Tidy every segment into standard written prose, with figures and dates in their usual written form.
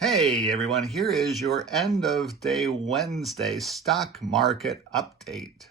Hey everyone, here is your end of day Wednesday stock market update.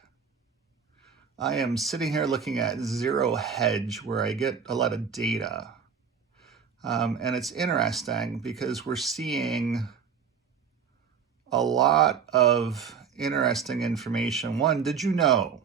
I am sitting here looking at Zero Hedge where I get a lot of data. And it's interesting because we're seeing a lot of interesting information. One, did you know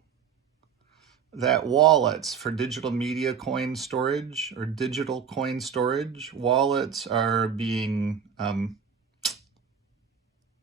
that wallets for digital media coin storage or digital coin storage, wallets are being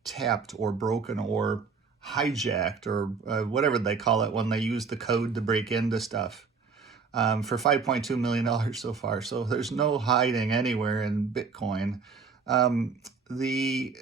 tapped or broken or hijacked or whatever they call it when they use the code to break into stuff for $5.2 million so far. So there's no hiding anywhere in Bitcoin. The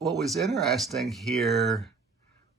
What was interesting here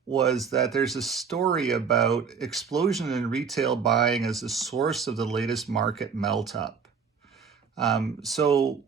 was that there's a story about explosion in retail buying as the source of the latest market melt up. So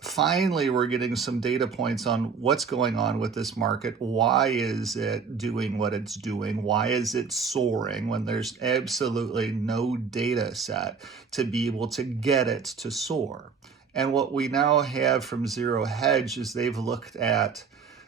finally, we're getting some data points on what's going on with this market. Why is it doing what it's doing? Why is it soaring when there's absolutely no data set to be able to get it to soar? And what we now have from Zero Hedge is they've looked at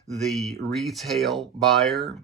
the retail buyer,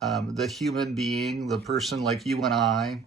the human being, the person like you and I,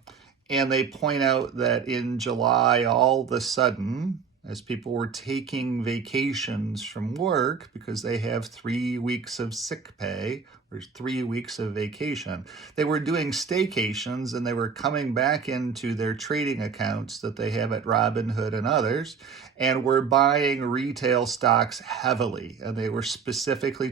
and they point out that in July, all of a sudden, as people were taking vacations from work because they have 3 weeks of sick pay or 3 weeks of vacation, they were doing staycations and they were coming back into their trading accounts that they have at Robinhood and others and were buying retail stocks heavily. And they were specifically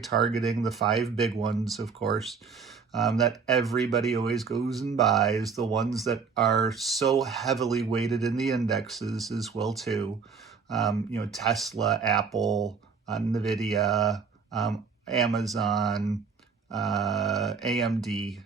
targeting the 5 big ones, of course. That everybody always goes and buys, the ones that are so heavily weighted in the indexes as well too. Tesla, Apple, Nvidia, Amazon, AMD,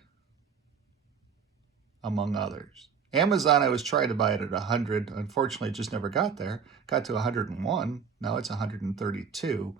among others. Amazon, I was trying to buy it at 100. Unfortunately, it just never got there. Got to 101. Now it's 132.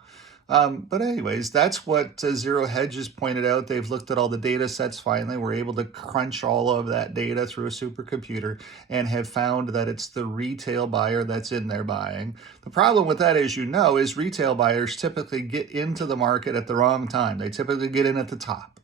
But anyways, that's what Zero Hedge has pointed out. They've looked at all the data sets finally. We're able to crunch all of that data through a supercomputer and have found that it's the retail buyer that's in there buying. The problem with that, as you know, is retail buyers typically get into the market at the wrong time. They typically get in at the top.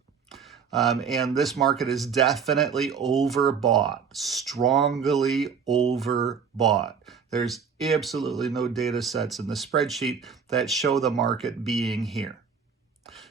And this market is definitely overbought, strongly overbought. There's absolutely no data sets in the spreadsheet that show the market being here.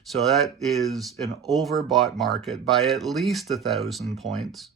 So that is an overbought market by at least 1,000 points.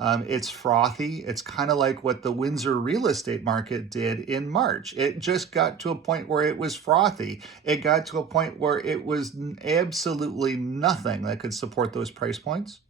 It's frothy. It's kind of like what the Windsor real estate market did in March. It just got to a point where it was frothy. It got to a point where it was absolutely nothing that could support those price points.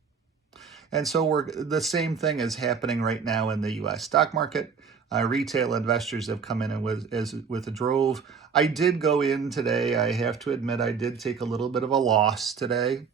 And so the same thing is happening right now in the U.S. stock market. Retail investors have come in and with a drove. I did go in today. I have to admit I did take a little bit of a loss today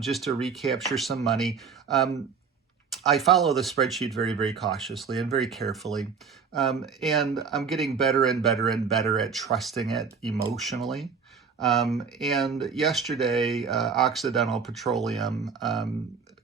just to recapture some money. I follow the spreadsheet very, very cautiously and very carefully. And I'm getting better and better and better at trusting it emotionally. And yesterday, Occidental Petroleum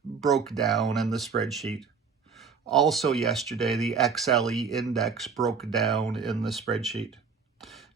broke down in the spreadsheet. Also yesterday, the XLE index broke down in the spreadsheet.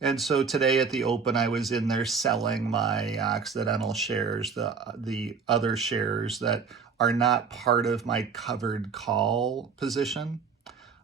And so today at the open, I was in there selling my Occidental shares, the other shares that are not part of my covered call position.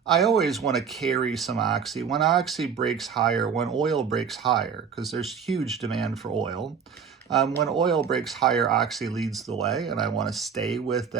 I always want to carry some Oxy. When Oxy breaks higher, when oil breaks higher, because there's huge demand for oil, when oil breaks higher, Oxy leads the way, and I want to stay with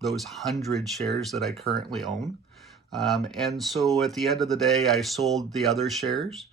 those 100 shares that I currently own. And so at the end of the day, I sold the other shares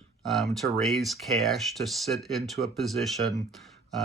to raise cash to sit into a position.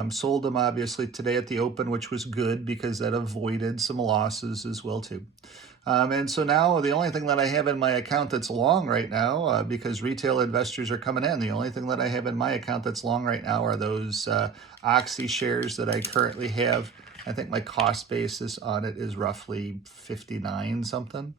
Sold them obviously today at the open, which was good because that avoided some losses as well too. And so now the only thing that I have in my account that's long right now, because retail investors are coming in, the only thing that I have in my account that's long right now are those Oxy shares that I currently have. I think my cost basis on it is roughly 59 something.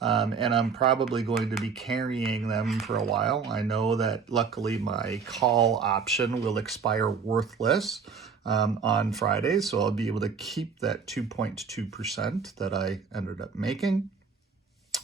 And I'm probably going to be carrying them for a while. I know that luckily my call option will expire worthless on Friday, so I'll be able to keep that 2.2% that I ended up making.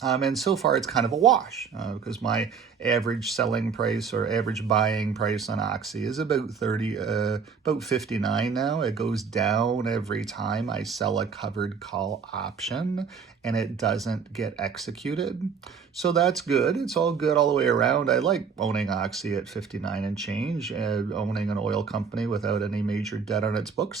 And so far, it's kind of a wash because my average selling price or average buying price on Oxy is about about 59 now. It goes down every time I sell a covered call option, and it doesn't get executed. So that's good. It's all good all the way around. I like owning Oxy at 59 and change. Owning an oil company without any major debt on its books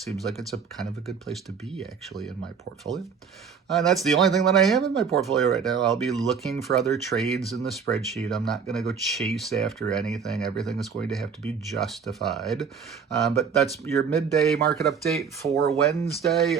seems like it's a kind of a good place to be, actually, in my portfolio. And that's the only thing that I have in my portfolio right now. I'll be looking for other trades in the spreadsheet. I'm not going to go chase after anything. Everything is going to have to be justified. But that's your midday market update for Wednesday.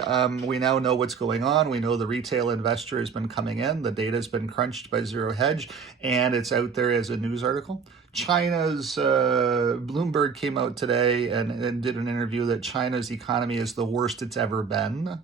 We now know what's going on. We know the retail investor has been coming in. The data has been crunched by Zero Hedge, and it's out there as a news article. China's Bloomberg came out today and did an interview that China's economy is the worst it's ever been.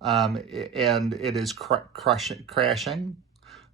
And it is crashing.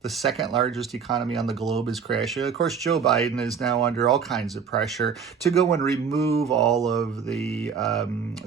The second largest economy on the globe is crashing. Of course, Joe Biden is now under all kinds of pressure to go and remove all of the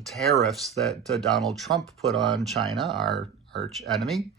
tariffs that Donald Trump put on China, our arch enemy.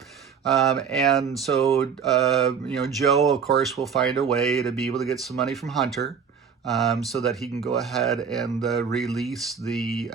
And so, Joe, of course, will find a way to be able to get some money from Hunter. So that he can go ahead and release the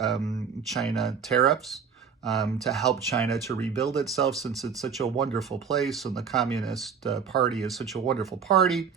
China tariffs. To help China to rebuild itself, since it's such a wonderful place and the Communist Party is such a wonderful party,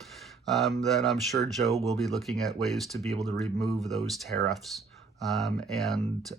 then I'm sure Joe will be looking at ways to be able to remove those tariffs and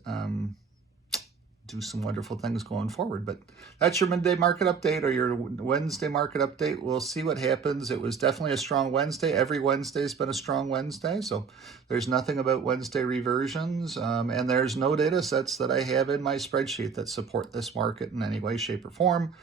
do some wonderful things going forward. But that's your midday market update or your Wednesday market update. We'll see what happens. It was definitely a strong Wednesday. Every Wednesday's been a strong Wednesday, so there's nothing about Wednesday reversions, and there's no data sets that I have in my spreadsheet that support this market in any way, shape, or form.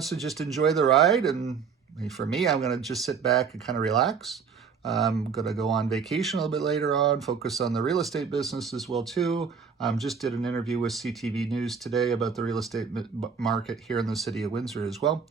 So just enjoy the ride, and for me, I'm going to just sit back and kind of relax. I'm going to go on vacation a little bit later on, focus on the real estate business as well, too. Just did an interview with CTV News today about the real estate market here in the city of Windsor as well.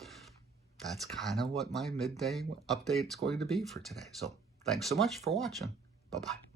That's kind of what my midday update is going to be for today. So thanks so much for watching. Bye-bye.